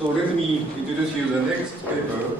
So let me introduce you the next paper,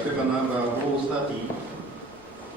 paper number 030.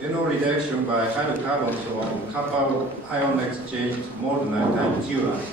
NO reduction by hydrocarbons on copper ion exchange mordenite type zeolite.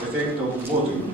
Effect of module,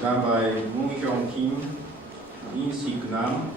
done by Hyeon Kim, In-Sik Nam,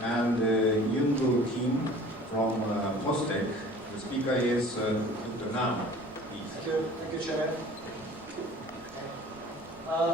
and Yoon Kim from Postec. The speaker is Dr. Nam. Please. Thank you, Chairman.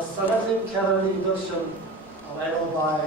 Selective calorie reduction of NO by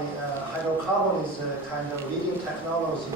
hydrocarbon is a kind of leading technology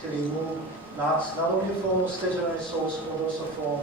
to remove NOx not only from stationary source but also from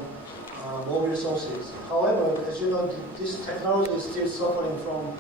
mobile sources. However, as you know, this technology is still suffering from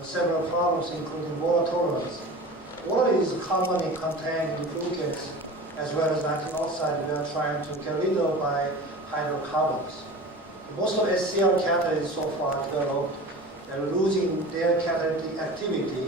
several problems, including water tolerance. Water is commonly contained in lubricants as well as nitrogen oxide we are trying to get rid of by hydrocarbons. Most of SCR catalysts so far developed are losing their catalytic activity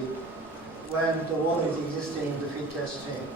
when the water is existing in the feed gas stream.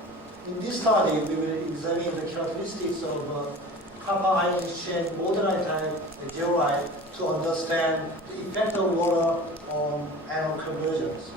In this study, we will examine the characteristics of copper ion exchange mordenite type zeolite to understand the effect of water on anode conversions.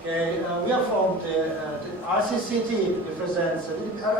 Okay, we are from the RCCT represents, I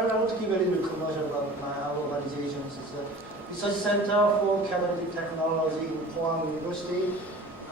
want to give a little commercial about our organization. It's a research center for catalytic technology in Hyeon University,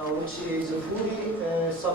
which is fully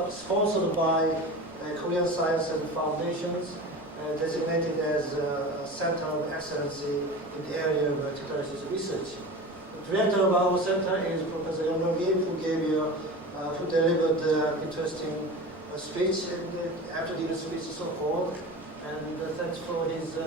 sponsored by Korean Science and Foundations, designated as a center of excellence in the area of catalysis research. The director of our center is Professor Hyeon Kim, who delivered interesting speech, and after the speech so forth. And thanks for his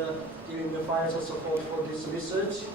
giving the financial support for this research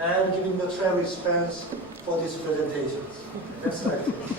and giving the travel expense for these presentations. Next slide, please.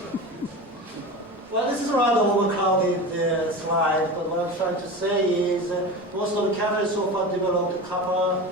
Well, this is a rather overcrowded slide, but what I'm trying to say is most of the catalysts so far developed copper,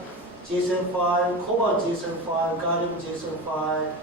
GSM5, cobalt GSM5, gallium GSM5,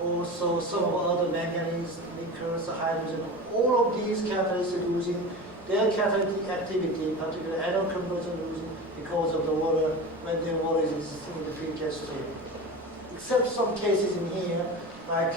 also some of other manganese, nickels, hydrogen. All of these catalysts are losing their catalytic activity, particularly anode conversion losing because of the water when the water is existing in the feed gas stream. Except some cases in here, like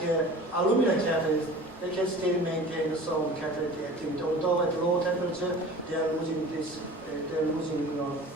alumina catalysts, they can still maintain some catalytic activity. Although at low temperature, they are losing this,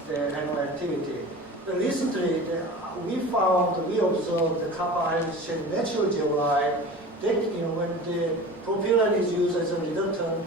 their anode activity. But recently, we observed the copper ion exchange natural zeolite. When the propellant is used as a reductant,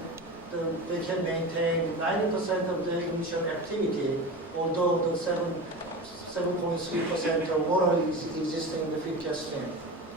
they can maintain 90% of the initial activity, although the 7.3% of water is existing in the feed gas stream.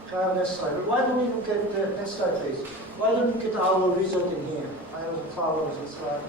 Can I have next slide? Why don't we look at the next slide, please? Why don't we look at our result in here? I have a problem with this slide.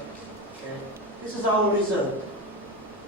Okay, this is our result.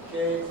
Okay,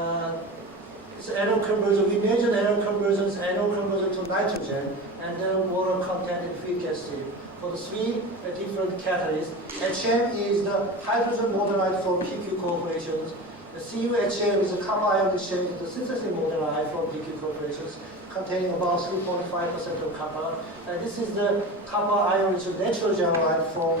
it's anode conversion. We measure anode conversion to nitrogen, and then water content in feed gas stream. For the three different catalysts, HM is the hydrogen mordenite from PQ corporations. The CuHM is a copper ion exchange, the synthetic mordenite from PQ corporations, containing about 3.5% of copper. And this is the copper ion, which is natural zeolite from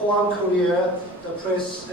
Hwang, Korea, the place,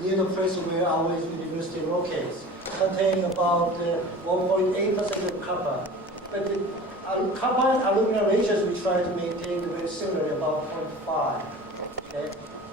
near the place where our university locates, containing about 1.8% of copper. But the copper and aluminum ratios we try to maintain very similar, about 0.5. Okay?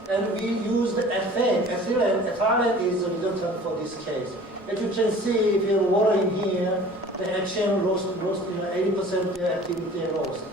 And we used ethane. Ethylene is a reductant for this case. As you can see, if you have water in here, the HM lost 80% of their activity lost.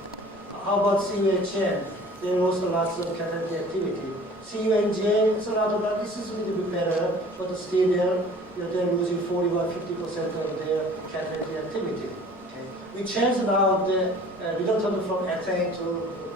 How about CuHM? They lost lots of catalytic activity. CuNJ, it's a lot of, this is a little bit better, but still they're losing 40-50% of their catalytic activity. Okay. We changed now the reductant from ethane to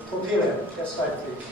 propellant. Next slide, please.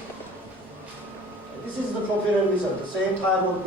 This is the propellant result, the same type of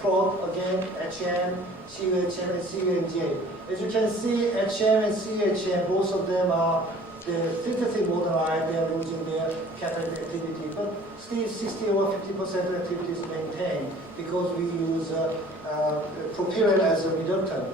probe, again, HM, CuHM, and CuNJ. As you can see, HM and CuHM, both of them are the synthetic mordenite, they are losing their catalytic activity, but still 60 or 50% of activity is maintained because we use propellant as a reductant.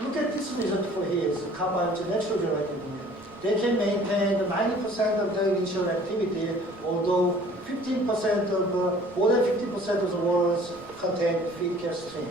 Look at this result for here, it's a copper ion natural zeolite in here. They can maintain the 90% of the initial activity, although 15% of, more than 50% of the waters contain feed gas stream.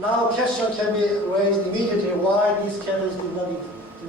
Now, question can be raised immediately: why these catalysts did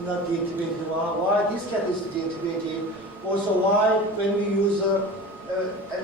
not deactivate? Why these catalysts deactivated? Also, why when we use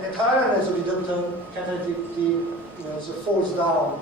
the entire energy reductant catalytic falls down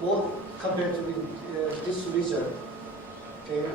more compared to this region. Okay.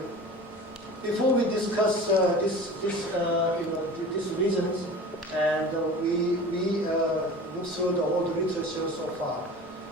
Before we discuss these regions, and we look through all the literature so far.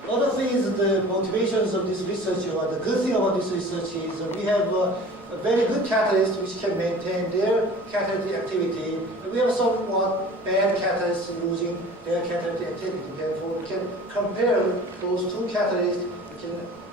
Another thing is the motivations of this research, or the good thing about this research is we have a very good catalyst which can maintain their catalytic activity. We have somewhat bad catalysts losing their catalytic activity. Therefore, we can compare those two catalysts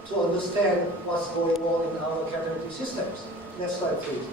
to understand what's going on in our catalytic systems. Next slide, please.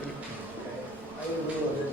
Okay, I will reload it.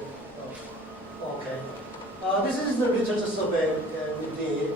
Okay. This is the literature survey we did.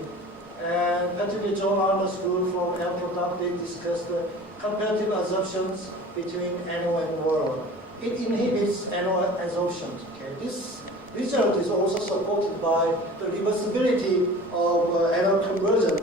And particularly John Arnold's group from Air Product, they discussed the comparative assumptions between NO and water. It inhibits NO adsorption. Okay. This result is also supported by the reversibility of NO conversion.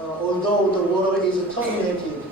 Although the water is terminated,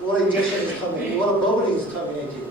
water injection is terminated, water bubbling is terminated.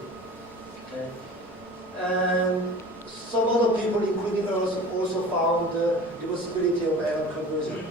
Okay. And some other people, including us, also found the reversibility of NO conversion,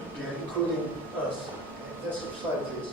including us. Okay. Next slide, please.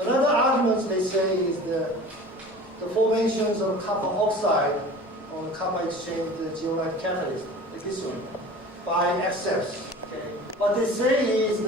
Another argument they say is the formations of copper oxide on copper exchange, the geolite catalyst, like this one, by accepts. Okay. What they say is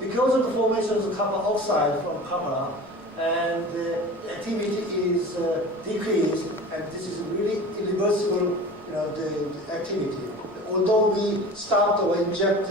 because of the formations of copper oxide from copper, and the activity is decreased, and this is really irreversible, the activity. Although we start or inject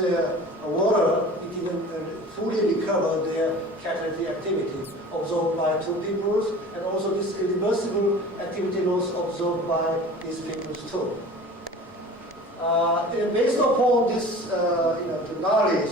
water, it didn't fully recover their catalytic activity observed by two peoples, and also this irreversible activity loss observed by these peoples too. Based upon this, the knowledge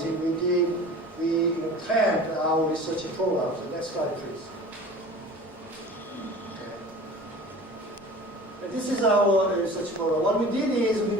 we planned our research program. So next slide, please. Okay. This is our research program. What we did is we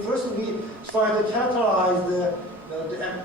started to characterize the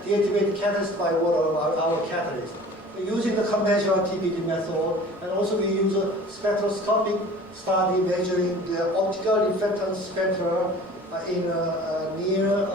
deactivated catalyst by water, our catalyst, using the conventional TPD method, and also we use a spectroscopic study measuring the optical reflectance spectra in near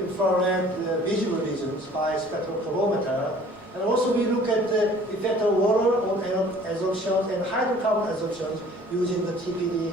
infrared visual regions by spectrophotometer. And also we look at the effect of water on adsorption and hydrocarbon adsorption using the TPD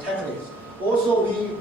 techniques. Also we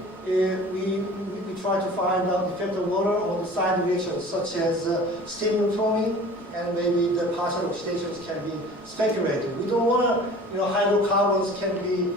try to find out the effect of water on the side reactions such as steam reforming, and maybe the partial oxidations can be speculated. We don't want hydrocarbons can be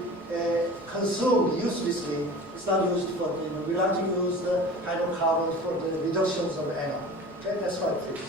consumed uselessly. It's not used for, we like to use the hydrocarbons for the reductions of NO. Okay, next slide, please.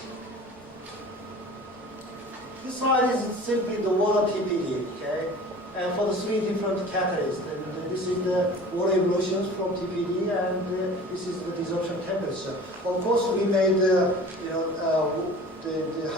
This slide is simply the water TPD, okay? And for the three different catalysts. And this is the water evolutions from TPD, and this is the desorption temperature. Of course, we made the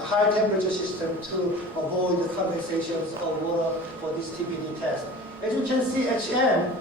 high temperature system to avoid the condensations of water for this TPD test. As you can see, HM,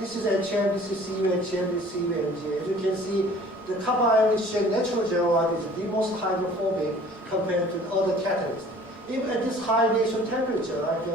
this is HM, this is CuHM, this is CuMg. As you can see, the copper ion exchange natural geolite is the most hydrophobic compared to the other catalysts. Even at this high radiation temperature, like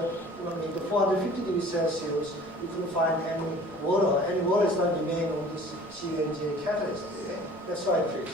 in the 450 degrees Celsius, you couldn't find any water. Any water is not remain on this CuMg catalyst. Okay? Next slide, please.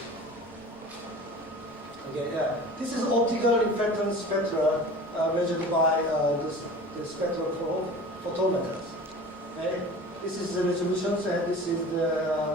Okay, yeah. This is optical reflectance spectra measured by the spectrophotometers. Okay? This is the resolutions, and this is the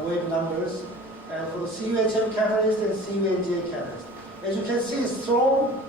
wave numbers. And for the CuHM catalyst and CuMg catalyst. As you can see, strong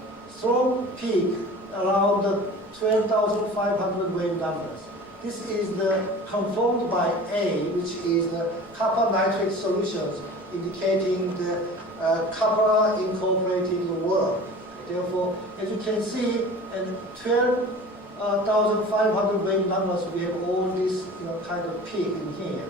peak around the 12,500 wave numbers. This is confirmed by A, which is the copper nitrate solutions, indicating the copper incorporating the water. Therefore, as you can see, at 12,500 wave numbers, we have all this kind of peak in here.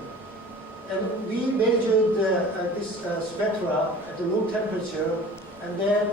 And we measured this spectra at the room temperature, and then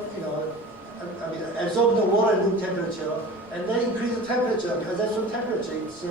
absorb the water at room temperature, and then increase the temperature, because that's the temperature. It's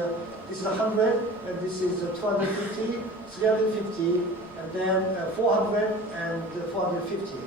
this is 100, and this is 250, 350, and then 400 and 450.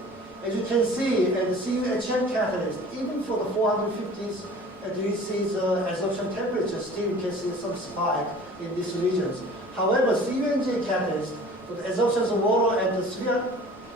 As you can see, at the CuHM catalyst, even for the 450s, this is adsorption temperature. Still, you can see some spike in these regions. However, CuMg catalyst, So the absorption of water at the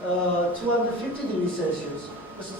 250 degrees Celsius. There's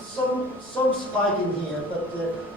some spike in here, but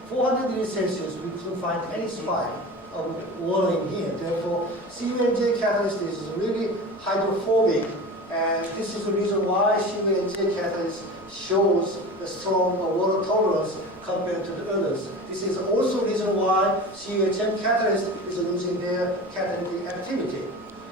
400 degrees Celsius, we couldn't find any spike of water in here. Therefore, CuNJ catalyst is really hydrophobic, and this is the reason why CuNJ catalyst shows a strong water tolerance compared to the others. This is also the reason why CuHM catalyst is losing their catalytic activity.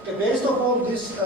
Okay, based upon this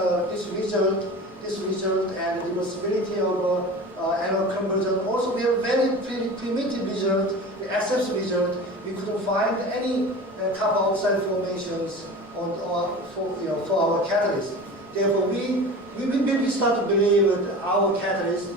result and the possibility of anode conversion, also we have very primitive result, the access result. We couldn't find any copper oxide formations for our catalyst. Therefore, we start to believe that our catalyst,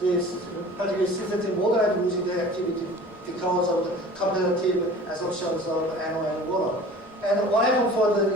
this particularly synthetic mordenite, losing their activity because of the competitive absorptions of anode and water. And what happened for the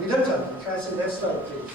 reductant? Can I see next slide, please?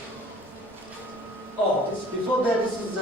Oh, before that, this is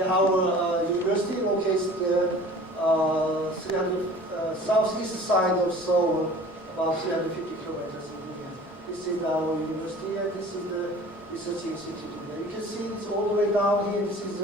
our university located 300 southeast side of Seoul, about 350 kilometers in here. This is our university, and this is the research institute. You can see it's all the way down here. This is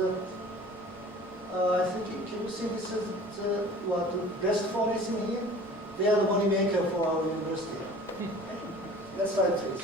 I think can you see this is the best furnace in here? They are the money maker for our university. Next slide, please.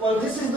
Well, this is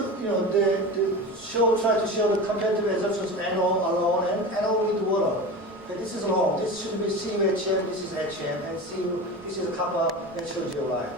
try to show the competitive absorptions of anode alone and anode with water. But this is wrong. This should be CuHM, this is HM, and this is copper natural geolite.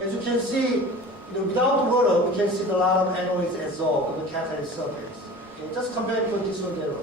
As you can see, without water, we can see a lot of anode is absorbed on the catalyst surface. Okay, just compare with this one there.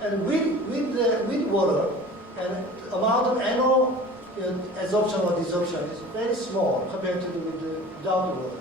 And with water, and amount of anode absorption or desorption is very small compared to without water.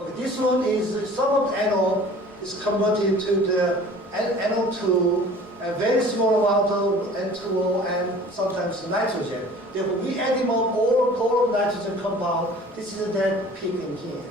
Okay, this one is some of the anode is converted to the NO2, a very small amount of N2O and sometimes nitrogen. Therefore, we add them up all of nitrogen compound. This is that peak in here.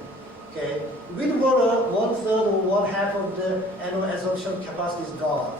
Okay, with water, 1/3 or 1/2 of the anode absorption capacity is gone.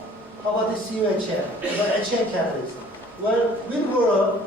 How about the CuHM, the HM catalyst? Well, with water,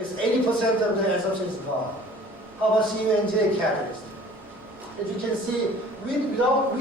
it's 80% of the absorption is gone. How about CuNJ catalyst? As you can see, without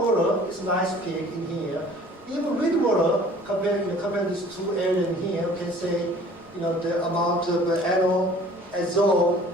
water, it's a nice peak in here. Even with water, compare these two areas in here, you can say, the amount of anode absorbed,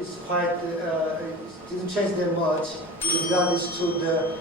is quite, it didn't change that much regardless to the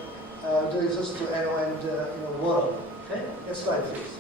resistance to anode and water. Okay, next slide, please.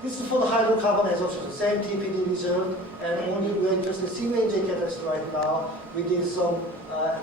This is for the hydrocarbon absorption, the same TPD result, and only we're just the CuNJ catalyst right now. We did some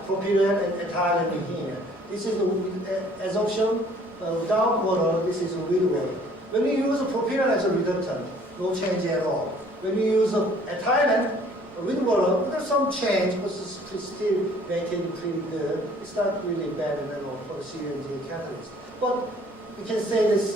propylene and ethylene in here. This is the absorption without water. This is with water. When we use propylene as a reductant, no change at all. When we use ethylene with water, there's some change, but it's still maintaining pretty good. It's not really bad at all for the CuNJ catalyst. But we can say this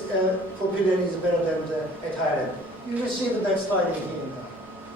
propylene is better than the ethylene. You will see the next slide in here now.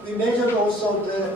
We measured also the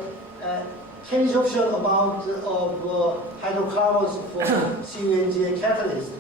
chemisorption amount of hydrocarbons for CuNJ catalyst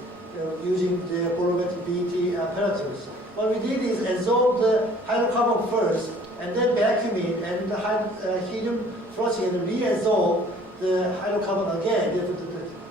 using the bolometric BT apparatus. What we did is absorb the hydrocarbon first and then vacuum it and the helium flushing and reabsorb the hydrocarbon again.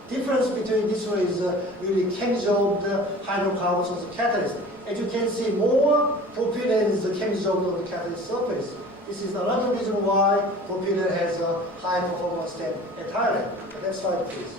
The difference between this one is really chemisorped hydrocarbons on the catalyst. As you can see, more propylene is chemisorped on the catalyst surface. This is another reason why propylene has a high performance than ethylene. Next slide, please.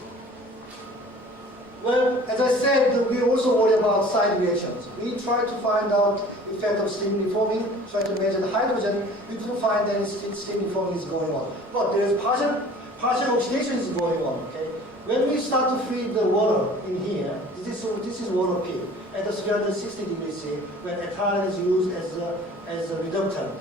Well, as I said, we also worry about side reactions. We try to find out the effect of steam reforming, try to measure the hydrogen. We couldn't find any steam reforming is going on. But there is partial oxidation is going on. Okay. When we start to feed the water in here, this is water peak at the 360 degrees C when ethylene is used as a reductant.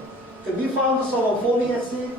Okay, we found some of formic acid,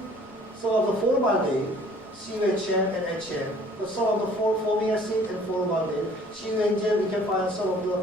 some of the formaldehyde, CuHM and HM. But some of the formic acid and formaldehyde. CuNJ, we can find some of the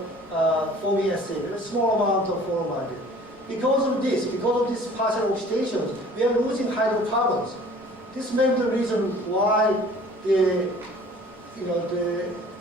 formic acid, a small amount of formaldehyde. Because of this partial oxidation, we are losing hydrocarbons. This may be the reason why the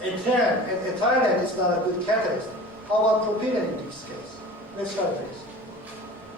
ethane and ethylene is not a good catalyst. How about propylene in this case? Next slide, please.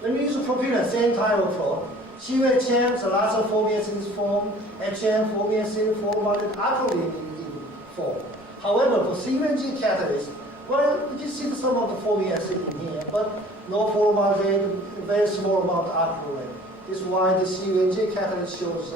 When we use propylene, same time approach, CuHM, so lots of forming acids form, HM, forming acid, formaldehyde, acrolein in form. However, for CuNG catalyst, well, you can see some of the forming acid in here, but no formaldehyde, very small amount of acrolein. This is why the CuNG catalyst shows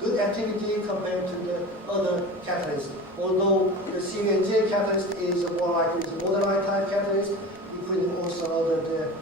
good activity compared to the other catalysts. Although the CuNG catalyst is more likely a mordenite type catalyst, including also the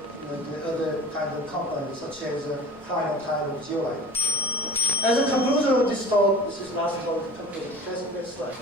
other kind of compounds such as hyeon type of zeolite. As a conclusion of this talk, this is last talk conclusion. Next slide.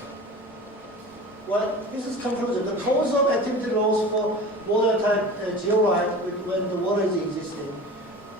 Well, this is conclusion. The cause of activity loss for mordenite type zeolite when the water is existing.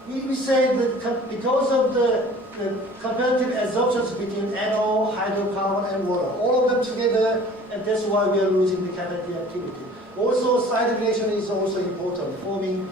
We say that because of the comparative absorptions between NO, hydrocarbon, and water, all of them together, and that's why we are losing the catalytic activity. Also, side relation is also important, forming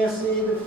acid,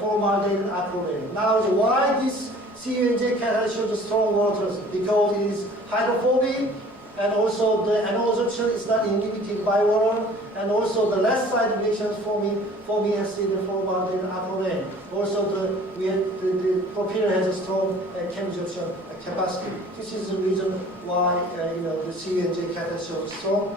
formaldehyde, and acrolein. Now, why this CuNG catalyst shows a strong water transfer? Because it is hydrophobic, and also the NO absorption is not inhibited by water, and also the less side reactions forming acid and formaldehyde and acrolein. Also, the propellant has a strong chemical absorption capacity. This is the reason why the CuNG catalyst shows strong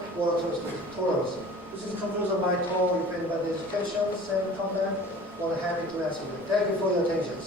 water transfer tolerance. This is the conclusion of my talk. If anybody has questions and comment, I'm happy to answer them. Thank you for your attention.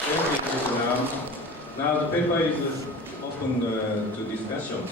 Thank you, Mr. Now the paper is open to discussion.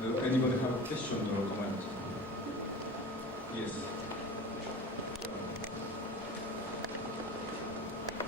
Do anybody have a question or comment? Yes.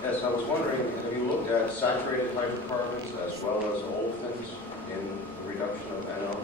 Yes, I was wondering, have you looked at saturated hydrocarbons as well as olefins in the reduction of NO?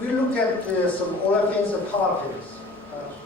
We look at some olefins and parabens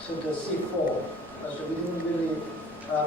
to the C4, but we didn't really.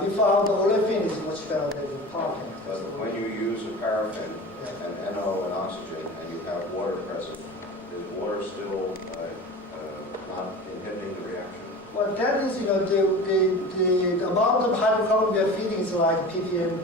We found the olefin is much better than the paraffin. But when you use a paraffin and NO and oxygen and you have water present, is water still not inhibiting the reaction? Well, that is, the amount of hydrocarbon we are feeding is like ppm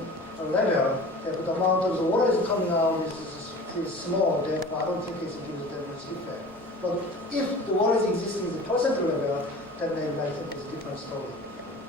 level, but the amount of the water is coming out is pretty small. Therefore, I don't think it's gives that much effect. But if the water is existing at the percentage level, then maybe I think it's a different story.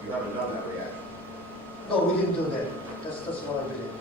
You haven't done that reaction? No, we didn't do that. That's what I believe.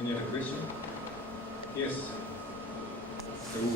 Any other question? Yes. So you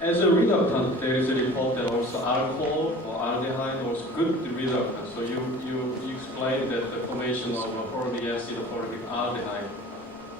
as a reductant, there is a report that also alcohol or aldehyde also good reductant. So you explained that the formation of a formic acid or formic aldehyde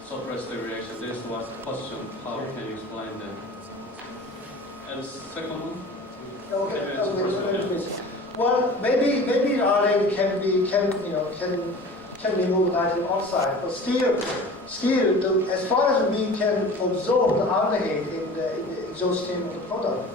suppress the reaction. This was the question. How can you explain that? And the second one? Okay. Well, maybe aldehyde can remove nitrogen oxide, but still, as far as we can absorb the aldehyde in the exhaust stream of the product,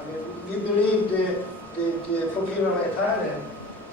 I mean, we believe the propylene ethylene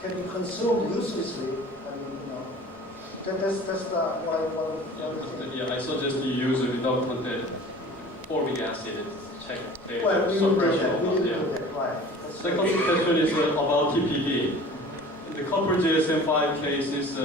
can be consumed uselessly. I mean, that's why. Yeah, I suggest you use a reductant formic acid. Check the well, suppression. We didn't do that, right. Second question is about TPD. In the copper GSM5 case is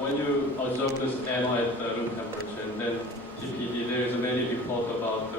when you observe this NO at room temperature and then TPD, there is a many report about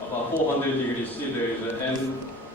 400 degrees C, there is an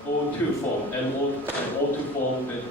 NO2 form, NO2 form that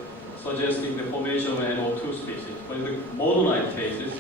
suggesting the formation of NO2 species. But in the mordenite cases,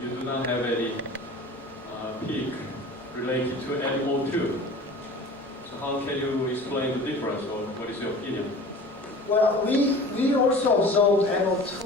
you do not have any peak related to NO2. So how can you explain the difference, or what is your opinion? Well, we also observed NO2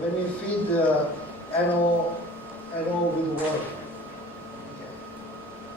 when we feed the NO with water. Okay.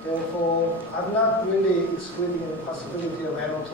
Therefore, I'm not really excluding the possibility of NO2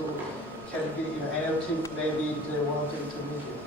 can be, NO2 maybe the one of the intermediate.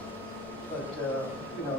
But,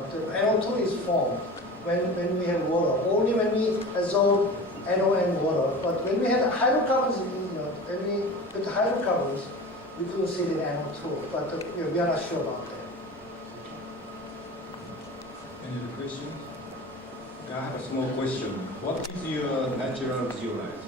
the NO2 is formed when we have water, only when we absorb NO and water. But when we have hydrocarbons, when we put the hydrocarbons, we couldn't see the NO2, but we are not sure about that. Any other questions? I have a small question. What is your natural zeolite?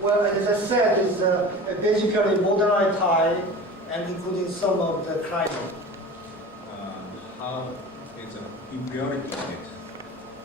Well, as I said, it's basically mordenite type and including some of the climate. How is the impurity in it?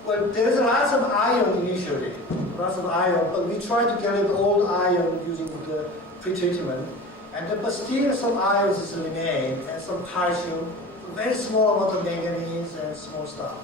Well, there's lots of iron initially, lots of iron, but we try to get rid of all the iron using the pretreatment. But still some ions remain, and some calcium, very small amount of manganese and small stuff.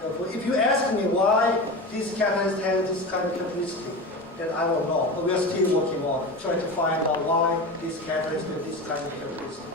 Therefore, if you ask me why this catalyst has this kind of characteristic, then I don't know. But we are still working on it, trying to find out why this catalyst has this kind of characteristic.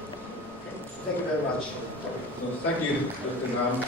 Okay. Thank you very much. So thank you, Dr. Nam.